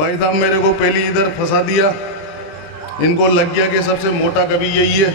भाई साहब मेरे को पहले इधर फंसा दिया, इनको लग गया कि सबसे मोटा कवि यही है,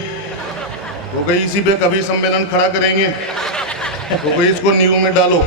तो कहीं इसी पे कवि सम्मेलन खड़ा करेंगे, तो कहीं इसको नींव में डालो,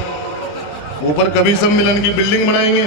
ऊपर कवि सम्मेलन की बिल्डिंग बनाएंगे।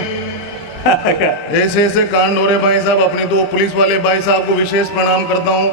ऐसे ऐसे कांड हो रहे भाई साहब। अपने तो पुलिस वाले भाई साहब को विशेष प्रणाम करता हूँ।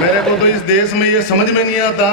मेरे को तो इस देश में ये समझ में नहीं आता,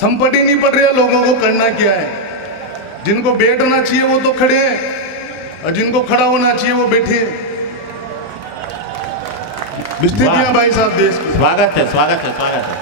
संपत्ति नहीं पड़ रहा लोगों को करना क्या है। जिनको बैठना चाहिए वो तो खड़े हैं और जिनको खड़ा होना चाहिए वो बैठे हैं। स्थितियां भाई साहब देश की। स्वागत है, स्वागत है, स्वागत है।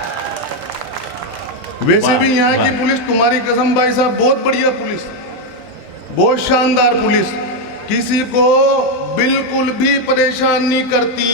वैसे भी यहाँ की पुलिस तुम्हारी कसम भाई साहब बहुत बढ़िया पुलिस, बहुत शानदार पुलिस, किसी को बिल्कुल भी परेशान नहीं करती,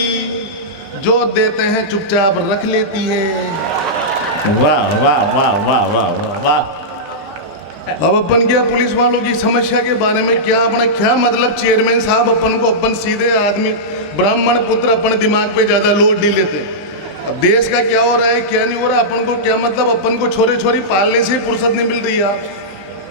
जो देते हैं चुपचाप रख लेती है। वाह वाह वाह वाह वाह वाह। अब अपन क्या पुलिस वालों की समस्या के बारे में क्या अपना क्या मतलब, चेयरमैन साहब अपन को, अपन सीधे आदमी ब्राह्मण पुत्र अपन दिमाग पे ज्यादा लोड नहीं लेते। अब देश का क्या हो रहा है क्या नहीं हो रहा अपन को क्या मतलब, अपन को छोरे छोरी पालने से फुर्सत नहीं मिल रही यार,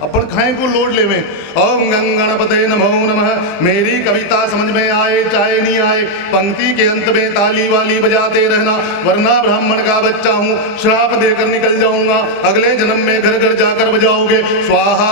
अपन खाए को लोड लेवे। ओम गणपते नमो नमः। मेरी कविता समझ में आए चाहे नहीं आए, पंक्ति के अंत में ताली वाली बजाते रहना, वरना ब्राह्मण का बच्चा हूँ, श्राप देकर निकल जाऊंगा, अगले जन्म में घर घर जाकर बजाओगे स्वाहा।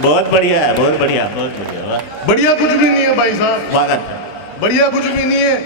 बहुत बढ़िया है, बहुत बढ़िया, बहुत बढ़िया। बढ़िया कुछ भी नहीं है भाई साहब, स्वागत है। बढ़िया कुछ भी नहीं है।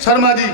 शर्मा जी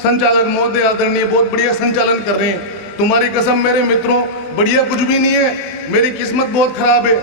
संचालक महोदय आदरणीय बहुत बढ़िया संचालन कर रहे हैं, तुम्हारी कसम मेरे मित्रों बढ़िया कुछ भी नहीं है। मेरी किस्मत बहुत खराब है,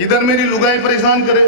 इधर मेरी लुगाई परेशान करे,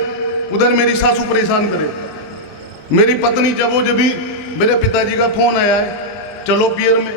उधर मेरी सासू परेशान करे। मेरी पत्नी जबो जबी, मेरे पिताजी का फोन आया है चलो पियर में,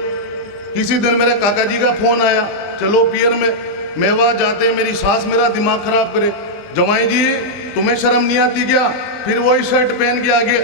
किसी दिन मेरे काका जी का फोन आया चलो पियर में, मेवा जाते मेरी सास मेरा दिमाग खराब करे, जमाई जी तुम्हें शर्म नहीं आती क्या, फिर वही शर्ट पहन के आगे,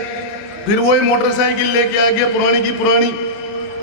फिर वही मोटरसाइकिल लेके आ गया पुरानी की पुरानी।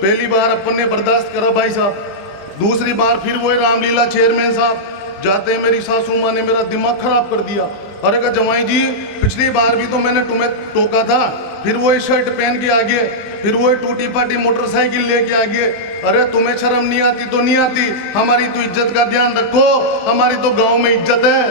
पहली बार अपन ने बर्दाश्त करा भाई साहब, दूसरी बार फिर वही रामलीला चेयरमैन साहब, जाते मेरी सासू माँ ने मेरा दिमाग खराब कर दिया। अरे का जमाई जी पिछली बार भी तो मैंने तुम्हें टोका था, फिर वही शर्ट पहन के आ गए, फिर वही टूटी फाटी मोटरसाइकिल लेके आ गए। अरे तुम्हें शर्म नहीं आती तो नहीं आती, हमारी तो इज्जत का ध्यान रखो, हमारी तो गाँव में इज्जत है।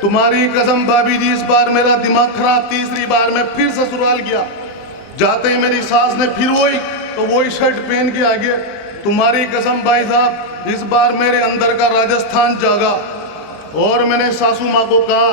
तुम्हारी कसम भाभी जी इस बार मेरा दिमाग खराब, तीसरी बार मैं फिर ससुराल गया, जाते ही मेरी सास ने फिर वही शर्ट पहन के आ गए। तुम्हारी कसम भाई साहब इस बार मेरे अंदर का राजस्थान जागा और मैंने सासू माँ को कहा,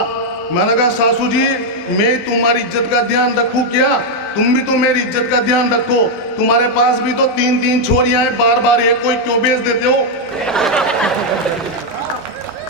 मैंने कहा सासू जी मैं तुम्हारी इज्जत का ध्यान रखूं क्या, तुम भी तो मेरी इज्जत का ध्यान रखो, तुम्हारे पास भी तो तीन तीन छोरियां हैं, बार बार एक कोई क्यों बेच देते हो।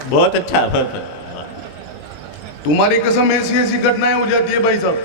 बहुत अच्छा, बहुत अच्छा। तुम्हारी कसम ऐसी ऐसी घटनाएं हो जाती है भाई साहब।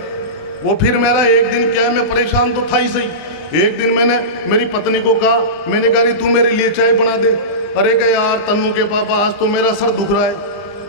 वो फिर मेरा एक दिन क्या है, मैं परेशान तो था ही सही, एक दिन मैंने मेरी पत्नी को कहा, मैंने कहा तू मेरे लिए चाय बना दे। अरे क्या यार तन्नू के पापा आज तो मेरा सर दुख रहा है,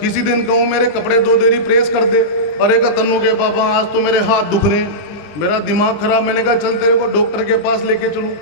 किसी दिन कहूँ मेरे कपड़े दो देरी प्रेस कर दे। अरे का तन्नू के पापा आज तो मेरे हाथ दुख रहे हैं, मेरा दिमाग खराब। मैंने कहा चल तेरे को डॉक्टर के पास लेके चलूँ,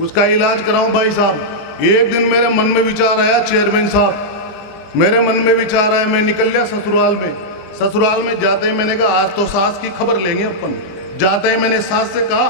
उसका इलाज कराऊं। भाई साहब एक दिन मेरे मन में विचार आया, चेयरमैन साहब मेरे मन में विचार आया, मैं निकल गया ससुराल में। ससुराल में जाते ही मैंने कहा आज तो सास की खबर लेंगे अपन। जाते ही मैंने सास से कहा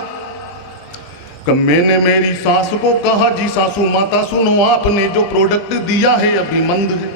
कि मैंने मेरी सास को कहा जी सासू माता सुनो आपने जो प्रोडक्ट दिया है अभी मंद है।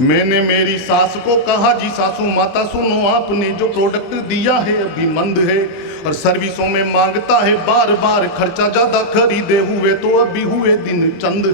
मैंने मेरी सास को कहा जी सासू माता सुनो आपने जो प्रोडक्ट दिया है अभी मंद है, और सर्विसों में मांगता है बार बार खर्चा ज्यादा, खरीदे हुए तो अभी हुए दिन चंद है,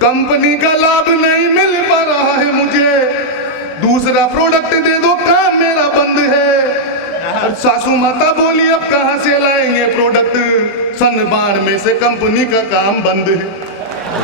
कंपनी का लाभ नहीं मिल पा रहा है मुझे, दूसरा प्रोडक्ट दे दो काम मेरा बंद है। और सासू माता बोली अब कहां से लाएंगे प्रोडक्ट, सन बाढ़ में से कंपनी का काम बंद है।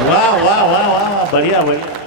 वाह वाह वाह वाह, बढ़िया बढ़िया।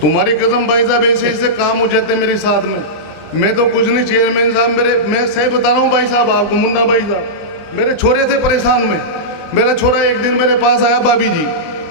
तुम्हारी कसम भाई साहब ऐसे ऐसे काम हो जाते मेरे साथ में। मैं तो कुछ नहीं चेयरमैन साहब, मैं सही बता रहा हूँ भाई साहब आपको, मुन्ना भाई साहब मेरे छोरे थे परेशान में। मेरा छोरा एक दिन मेरे पास आया,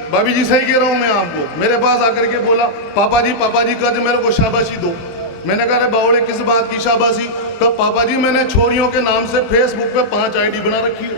भाभी जी सही कह रहा हूँ मैं आपको, मेरे पास आकर के बोला पापा जी कद मेरे को शाबाशी दो। मैंने कहा अरे बावड़े किस बात की शाबाशी, कब पापा जी मैंने छोरियों के नाम से फेसबुक पे 5 आईडी बना रखी है।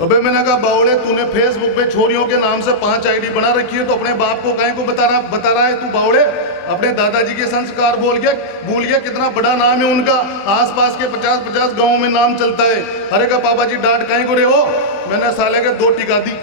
अबे मैंने कहा बावड़े, तूने फेसबुक पे छोरियों के नाम से 5 आईडी बना रखी है, तो अपने बाप को काहे को बता रहा है तू बावड़े? अपने दादाजी के संस्कार भूल गया कितना बड़ा नाम है उनका, आसपास के 50-50 गाँव में नाम चलता है। अरे का पापा जी डांट काहे को रहे हो? मैंने साले के 2 टिका दी,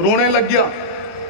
रोने लग गया।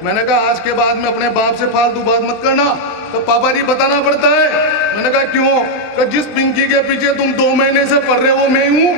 मैंने कहा आज के बाद में अपने बाप से फालतू बात मत करना। तो पापा जी बताना पड़ता है। मैंने कहा क्यों? कि जिस पिंकी के पीछे तुम 2 महीने से पढ़ रहे हो वो मैं हूं।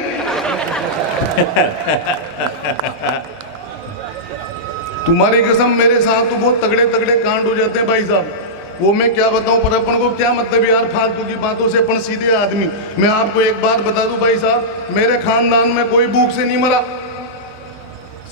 तुम्हारी कसम मेरे साथ तो बहुत तगड़े तगड़े कांड हो जाते हैं भाई साहब, वो मैं क्या बताऊं। पर अपन को क्या मतलब यार फालतू की बातों से, अपन सीधे आदमी। मैं आपको एक बात बता दूं भाई साहब, मेरे खानदान में कोई भूख से नहीं मरा,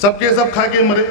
सबके सब खा के मरे।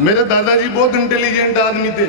मेरे दादाजी बहुत इंटेलिजेंट आदमी थे।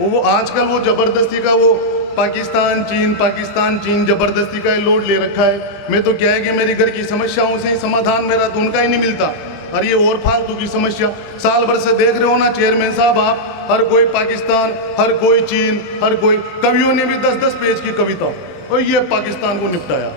वो आजकल वो जबरदस्ती का वो पाकिस्तान चीन जबरदस्ती का लोड ले रखा है। मैं तो क्या है कि मेरी घर की समस्याओं से ही समाधान मेरा तो उनका ही नहीं मिलता। और ये और फालतू की समस्या साल भर से देख रहे हो ना चेयरमैन साहब आप, हर कोई पाकिस्तान, हर कोई चीन, हर कोई। कवियों ने भी 10-10 पेज की कविता, और ये पाकिस्तान को निपटाया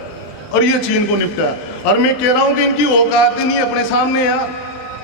और ये चीन को निपटाया। और मैं कह रहा हूँ कि इनकी औकात ही नहीं अपने सामने यार,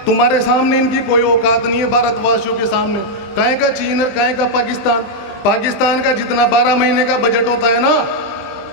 तुम्हारे सामने इनकी कोई औकात नहीं है भारतवासियों के सामने। काहे का चीन और काहे का पाकिस्तान? पाकिस्तान का जितना 12 महीने का बजट होता है ना,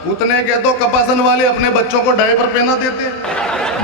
उतने के तो कपासन वाले अपने बच्चों को डायपर पहना देते।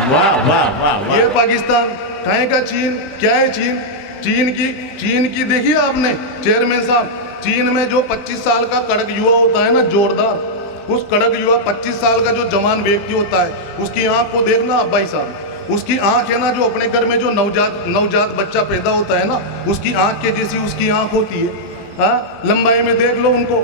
वाह वाह वाह वाह। ये पाकिस्तान। काहे का चीन? क्या है चीन? चीन की देखिए आपने चेयरमैन साहब, चीन में जो 25 साल का कड़क युवा होता है ना, जोरदार, उस कड़क युवा 25 साल का जो जवान व्यक्ति होता है, उसकी आंख को देखना आप भाई साहब, उसकी आंख है ना, जो अपने घर में जो नवजात बच्चा पैदा होता है ना, उसकी आंख के जैसी उसकी आंख होती है। हाँ, लंबाई में देख लो उनको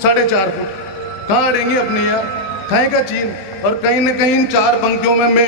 4.5 फुट। कहाँ अड़ेंगे अपने यार? खाएगा चीन। और कहीं न कहीं इन 4 पंक्तियों में मैं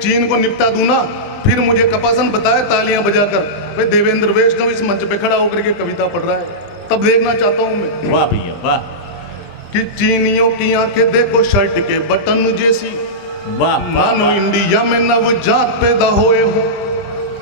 चीन को निपटा दूं ना, फिर मुझे कपासन बताए तालियां बजाकर, भाई देवेंद्र वैष्णव इस मंच पे खड़ा होकर के कविता पढ़ रहा है, तब देखना चाहता हूं मैं। वाह भैया वाह। कि चीनियों की आंखें देखो शर्ट के बटन जैसी, वाह मानो इंडिया में नवजात पैदा होए हो।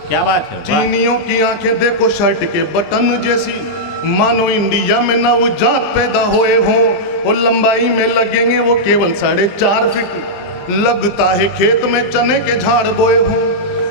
क्या बात है। चीनियों की आंखें देखो शर्ट के बटन जैसी, मानो इंडिया में नवजात पैदा हुए हो। और लंबाई में लगेंगे वो केवल 4.5 फीट, लगता है खेत में चने के झाड़ बोए हो।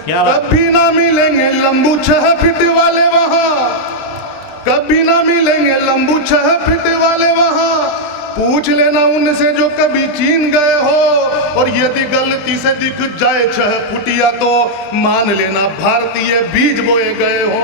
कभी ना मिलेंगे लंबू 6 फीट वाले वहां, कभी ना मिलेंगे लंबू 6 फीट वाले वहां। पूछ लेना उनसे जो कभी चीन गए हो, और यदि गलती से दिख जाए 6 फुटिया तो मान लेना भारतीय बीज बोए गए हो।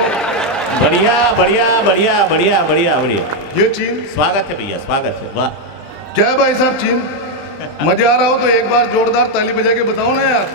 बढ़िया बढ़िया बढ़िया बढ़िया बढ़िया बढ़िया। ये चीन। स्वागत है भैया, स्वागत है। वाह क्या है भाई साहब चीन? मजा आ रहा हो तो एक बार जोरदार ताली बजा के बताओ ना यार।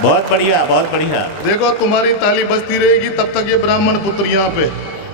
बहुत बढ़िया बहुत बढ़िया। देखो तुम्हारी ताली बजती रहेगी तब तक ये ब्राह्मण पुत्र यहाँ पे,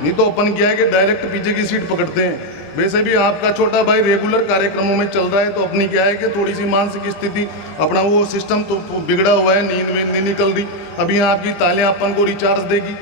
नहीं तो अपन क्या है कि डायरेक्ट पीछे की सीट पकड़ते हैं। वैसे भी आपका छोटा भाई रेगुलर कार्यक्रमों में चल रहा है, तो अपनी क्या है कि थोड़ी सी मानसिक स्थिति, अपना वो सिस्टम तो बिगड़ा हुआ है, नींद में नहीं निकल रही। अभी आपकी तालियां अपन को रिचार्ज देगी,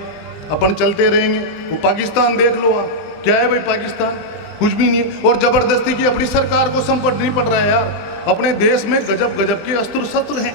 अपन चलते रहेंगे। वो पाकिस्तान देख लो आप, क्या है भाई पाकिस्तान? कुछ भी नहीं है। और जबरदस्ती की अपनी सरकार को संकट नहीं पड़ रहा है यार। अपने देश में गजब गजब के अस्त्र शस्त्र हैं,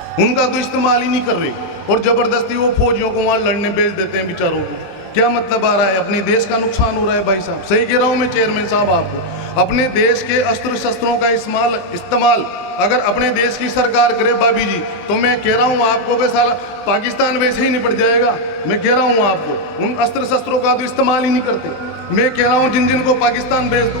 उनका तो इस्तेमाल ही नहीं कर रहे, और जबरदस्ती वो फौजियों को वहां लड़ने भेज देते हैं बेचारों को। क्या मतलब आ रहा है? अपने देश का नुकसान हो रहा है भाई साहब। सही कह रहा हूं मैं चेयरमैन साहब आपको। अपने देश के अस्त्र शस्त्रों का इस्तेमाल अगर अपने देश की सरकार करे भाभी जी, तो मैं कह रहा हूं आपको कि साला पाकिस्तान वैसे ही निपट जाएगा। मैं कह रहा हूं आपको, उन अस्त्र शस्त्रों का तो इस्तेमाल ही नहीं करते। मैं कह रहा हूं जिन जिन को पाकिस्तान भेज दो,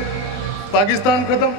पाकिस्तान खत्म।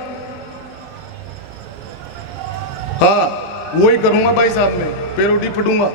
हाँ वही करूंगा भाई साहब, मैं पेरोडी पिटूंगा।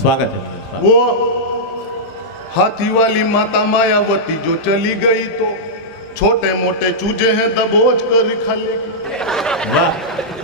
स्वागत है, स्वागत। वो हाथी वाली माता मायावती जो चली गई, तो छोटे मोटे चूजे हैं दबोच कर खा लेगी।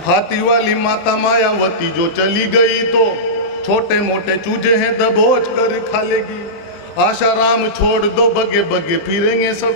हाथी वाली माता मायावती जो चली गई, तो छोटे मोटे चूजे हैं दबोच कर खा लेगी। आशाराम छोड़ दो बगे बगे फिरेंगे सब।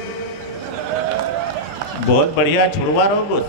बहुत बढ़िया, छुड़वा रहो बस।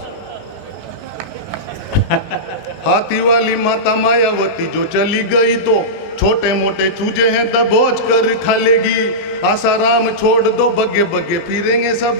हाथी वाली माता मायावती जो चली गई, तो छोटे मोटे चूजे हैं दबोच कर खा लेगी। आसाराम छोड़ दो बगे बगे फिरेंगे सब।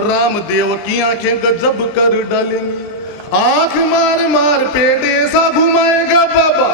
रामदेव की आंखें गजब कर डालेंगी। आंख मार मार पेट ऐसा घुमाएगा बाबा,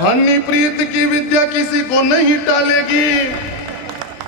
हनी प्रीत की विद्या किसी को नहीं टालेगी।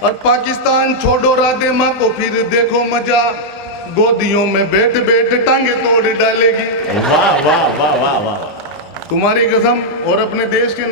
और पाकिस्तान छोड़ो राधे माँ को, फिर देखो मजा, गोदियों में बैठ बैठ टांगे तोड़ डालेगी। वाह वाह वाह वाह वाह। तुम्हारी कसम और अपने देश के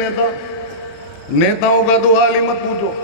नेताओं का तो हाल ही मत पूछो।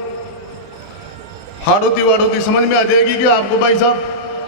हाड़ोती वाड़ोती समझ में आ जाएगी क्या आपको भाई साहब?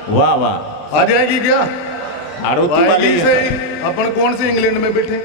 वाह वाह, आ जाएगी क्या? हाड़ोती वाली आएगी है सही। अपन कौन से इंग्लैंड में बैठे?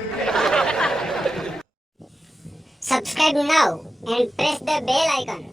Subscribe now and press the bell icon.